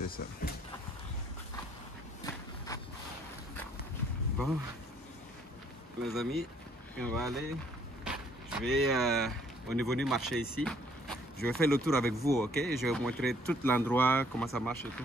C'est ça. Bon, les amis, on va aller. On est venu marcher ici. Je vais faire le tour avec vous, ok? Je vais vous montrer tout l'endroit, comment ça marche et tout.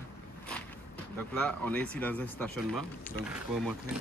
Donc là, on est ici dans un stationnement. Donc je peux vous montrer.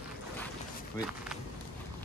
Oui.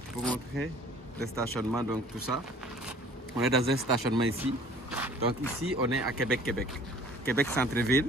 Je peux vous montrer le stationnement, donc tout ça. On est dans un stationnement ici. Donc ici, on est à Québec, Québec centre-ville.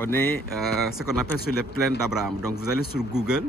On est ce qu'on appelle sur les plaines d'Abraham. Donc vous allez sur Google,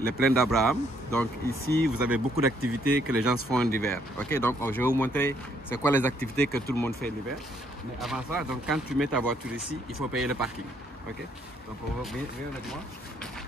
les plaines d'Abraham. Donc ici, vous avez beaucoup d'activités que les gens se font en hiver. Ok, donc je vais vous montrer c'est quoi les activités que tout le monde fait l'hiver. Mais avant ça, donc quand tu mets ta voiture ici, il faut payer le parking. Ok, donc on va viens avec moi.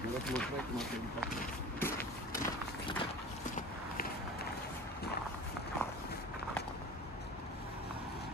Je vais te montrer comment faire le parking.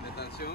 Attention.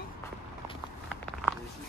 Ici.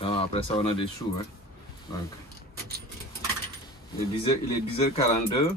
Non, après ça, on a des sous. Hein. Donc, il est 10h42.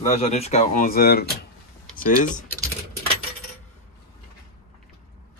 Là, j'en ai jusqu'à 11h16.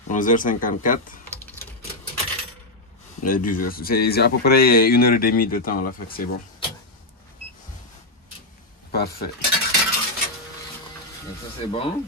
11h54. C'est à peu près 1h30 de temps là, fait que c'est bon. Parfait. Donc ça c'est bon.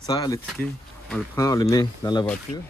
Ça, le ticket, on le prend, on le met dans la voiture.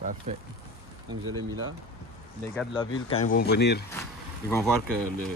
Parfait. Donc je l'ai mis là. Les gars de la ville, quand ils vont venir, ils vont voir que le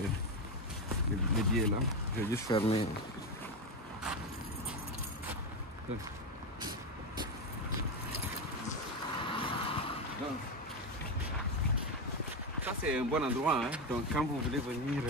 billet est là. Je vais juste fermer. Donc, ça c'est un bon endroit. Hein? Donc quand vous voulez venir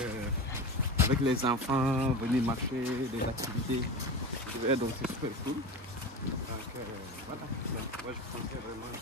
avec les enfants, venir marcher, des activités, donc c'est super cool. Donc voilà. Donc, moi je pensais vraiment que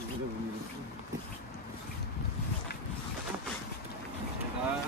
vous voulez venir ici. Là.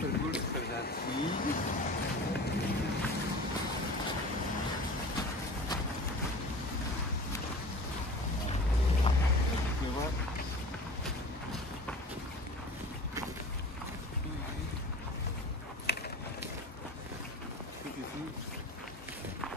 Super cool, super gentil.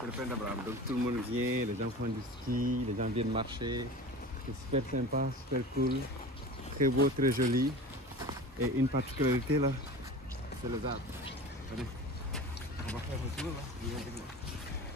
Le plaine d'Abraham. Donc tout le monde vient, les gens font du ski, les gens viennent marcher. C'est super sympa, super cool, très beau, très joli. Et une particularité là, c'est les arbres. Allez, on va faire le tour là.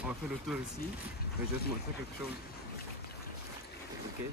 On va faire le tour ici. Mais je vais te montrer quelque chose. Ok.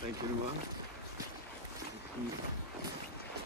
Tranquillement.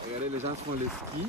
Regardez, les gens font le ski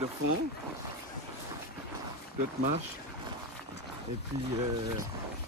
de fond. D'autres marches. Et puis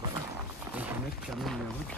voilà. Donc je vais mettre quand même la route.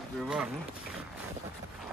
Tu peux voir, hein?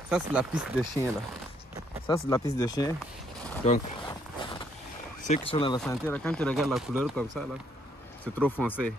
Ça c'est la piste de chien là. Ça c'est la piste de chien. Donc ceux qui sont dans la santé là, quand tu regardes la couleur comme ça là, c'est trop foncé.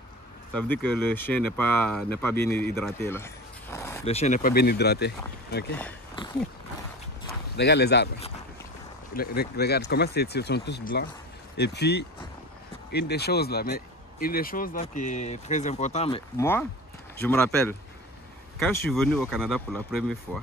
Ça veut dire que le chien n'est pas bien hydraté là. Le chien n'est pas bien hydraté. Ok? Regarde les arbres. Regarde comment ils sont tous blancs. Et puis, une des choses là qui est très importante, mais moi, je me rappelle, quand je suis venu au Canada pour la première fois,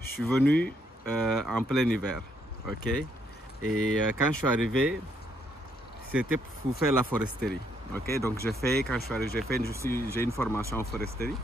je suis venu en plein hiver, ok? Et quand je suis arrivé, c'était pour faire la foresterie, ok? Donc quand je suis arrivé, j'ai une formation en foresterie.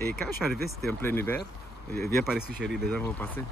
Et quand je suis arrivé, c'était en plein hiver. Viens par ici chérie, les gens vont passer.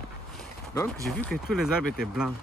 Donc j'ai vu que tous les arbres étaient blancs,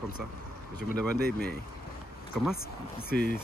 comme ça. Et je me demandais, mais comment ces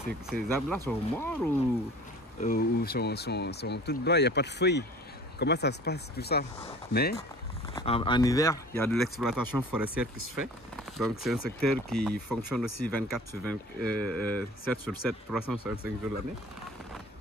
arbres-là sont morts ou sont tous blancs, il n'y a pas de feuilles? Comment ça se passe tout ça? Mais en hiver, il y a de l'exploitation forestière qui se fait. Donc c'est un secteur qui fonctionne aussi 7 sur 7, 365 jours de l'année.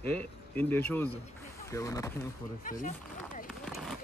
Et une des choses qu'on apprend en foresterie,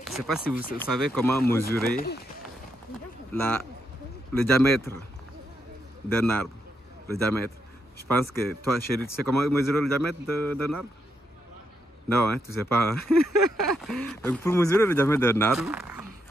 je ne sais pas si vous savez comment mesurer le diamètre d'un arbre. Le diamètre. Je pense que toi, chérie, tu sais comment mesurer le diamètre d'un arbre? Non, hein, tu ne sais pas. Hein? Donc pour mesurer le diamètre d'un arbre,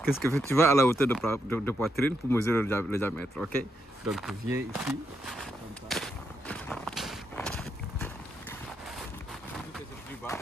qu'est-ce que tu vas à la hauteur de poitrine pour mesurer le diamètre, ok? Donc tu viens ici, comme ça. C'est plus bas.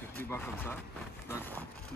C'est plus bas comme ça. Donc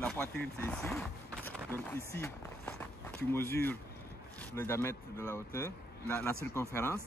la poitrine c'est ici. Donc ici, tu mesures le diamètre de la hauteur, la circonférence.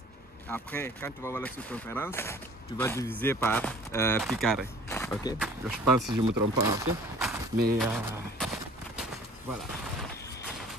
Après, quand tu vas voir la circonférence, tu vas diviser par pi carré. Ok? Je pense si je ne me trompe pas, ok? Mais voilà.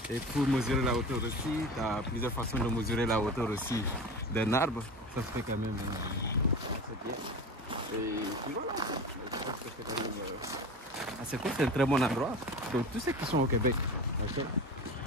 Et pour mesurer la hauteur aussi, tu as plusieurs façons de mesurer la hauteur aussi d'un arbre. Ça se fait quand même assez bien. Et puis voilà. Je pense que c'est quand même assez cool. C'est un très bon endroit. Donc tous ceux qui sont au Québec, ok?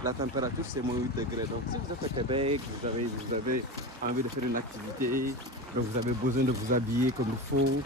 La température c'est moins 8 degrés. Donc si vous êtes au Québec, vous avez envie de faire une activité, donc vous avez besoin de vous habiller comme il faut,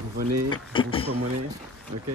vous venez, vous promenez, ok?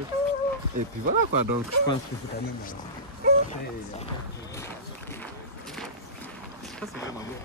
Et puis voilà quoi, donc je pense que c'est quand même ça c'est vraiment beau.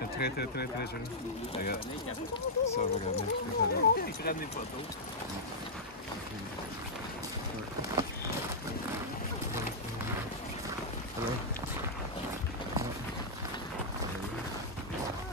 C'est très joli. Regarde. Ça regarde. Je regarde mes photos.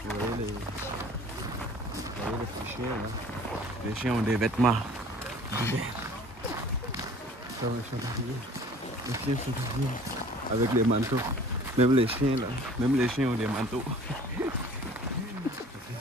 Vous voyez les petits chiens là. Les chiens ont des vêtements. Les chiens sont habillés avec les manteaux. Même les chiens là, même les chiens ont des manteaux.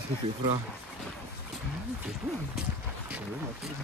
C'est froid. C'est cool. C'est vraiment cool.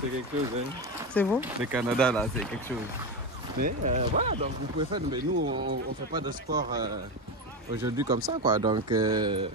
C'est quelque chose, hein. C'est bon? Le Canada, là, c'est quelque chose. Mais voilà, donc vous pouvez faire, mais nous, on fait pas de sport aujourd'hui comme ça, quoi. Donc, c'est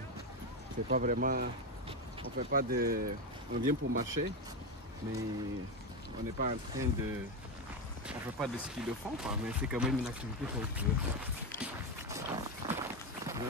pas vraiment, on fait pas de, on vient pour marcher, mais on n'est pas en train de, on fait pas de ski de fond, quoi. Mais c'est quand même une activité qu'on peut.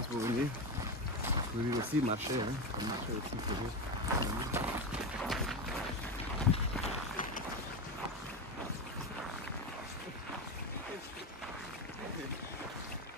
Pour venir aussi marcher, hein. Marcher aussi, courir.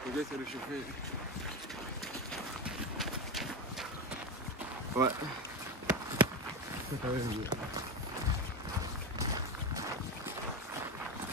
Faut bien se réchauffer. Ouais.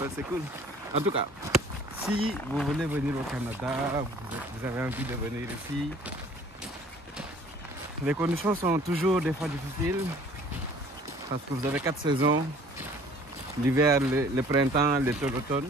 Ouais, c'est cool. En tout cas, si vous voulez venir au Canada, vous avez envie de venir ici, les conditions sont toujours des fois difficiles parce que vous avez 4 saisons, l'hiver, le printemps, l'été, l'automne.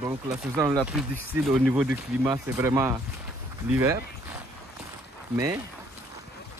Donc la saison la plus difficile au niveau du climat, c'est vraiment l'hiver. Mais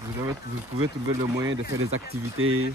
vous pouvez trouver le moyen de faire des activités,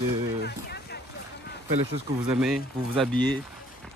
de faire les choses que vous aimez, pour vous habiller.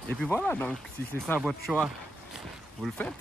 Et puis voilà, donc si c'est ça votre choix, vous le faites.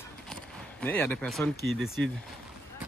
Mais il y a des personnes qui décident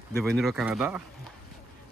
de venir au Canada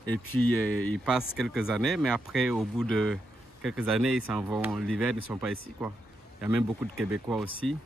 et puis ils passent quelques années, mais après au bout de quelques années ils s'en vont l'hiver, ils ne sont pas ici, quoi. Il y a même beaucoup de Québécois aussi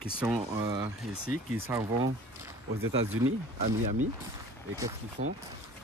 qui sont ici, qui s'en vont aux États-Unis, à Miami. Et qu'est-ce qu'ils font?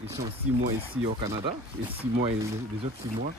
Ils sont 6 mois ici au Canada et 6 mois, et les autres 6 mois,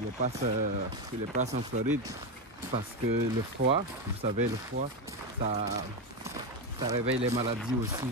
ils les passent en Floride parce que le froid, vous savez, le froid, ça réveille les maladies aussi.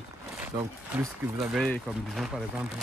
Donc plus que vous avez, comme disons par exemple,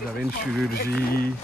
vous avez une chirurgie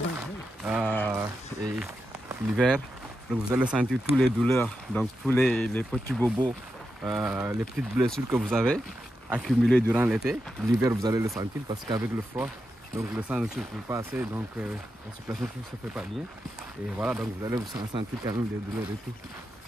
et l'hiver, donc vous allez sentir toutes les douleurs, donc tous les petits bobos, les petites blessures que vous avez accumulées durant l'été. L'hiver vous allez le sentir parce qu'avec le froid, donc le sang ne circule pas assez, donc la circulation ne se fait pas bien. Et voilà, donc vous allez vous sentir quand même des douleurs et tout.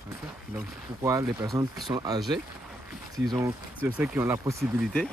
Okay? Donc pourquoi les personnes qui sont âgées, ceux qui ont la possibilité,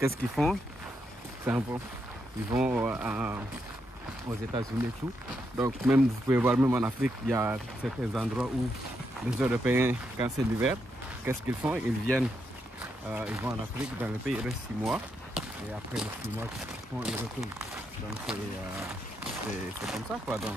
qu'est-ce qu'ils font? Ils vont aux États-Unis et tout. Donc même vous pouvez voir, même en Afrique, il y a certains endroits où les Européens, quand c'est l'hiver, qu'est-ce qu'ils font? Ils viennent, ils vont en Afrique, dans le pays, ils restent 6 mois. Et après les 6 mois, qu'est-ce qu'ils font? Ils retournent. Donc c'est comme ça, quoi. Donc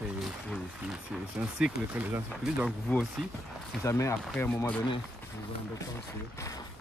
c'est un cycle que les gens s'utilisent. Donc vous aussi, si jamais après, à un moment donné, vous vous rendez compte que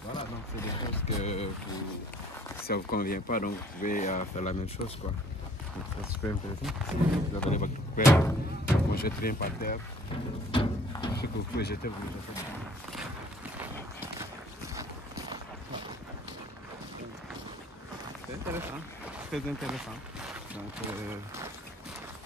voilà, donc c'est des choses que ça ne vous convient pas, donc vous pouvez faire la même chose, quoi. Donc c'est super intéressant. Si vous avez votre père, vous ne jetez rien par terre. Ce que vous pouvez jeter, vous le jetez. C'est intéressant, très intéressant. Donc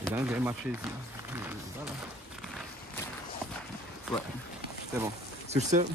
les gens viennent marcher ici. Voilà. Ouais, c'est bon. Sur ce,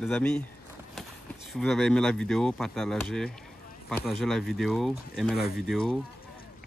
les amis, si vous avez aimé la vidéo, partagez la vidéo, aimez la vidéo.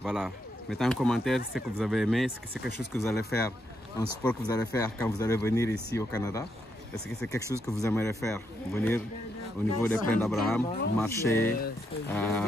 Voilà. Mettez en commentaire ce que vous avez aimé, est-ce que c'est quelque chose que vous allez faire, un sport que vous allez faire quand vous allez venir ici au Canada. Est-ce que c'est quelque chose que vous aimeriez faire, venir au niveau des plaines d'Abraham, marcher,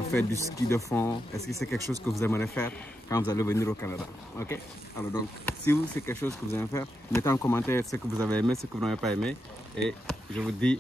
faire du ski de fond. Est-ce que c'est quelque chose que vous aimeriez faire quand vous allez venir au Canada? Ok? Alors donc, si c'est quelque chose que vous aimez faire, mettez en commentaire ce que vous avez aimé, ce que vous n'avez pas aimé. Et je vous dis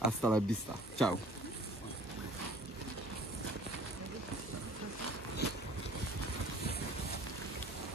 hasta la vista. Ciao!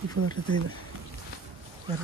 Il faut arrêter là.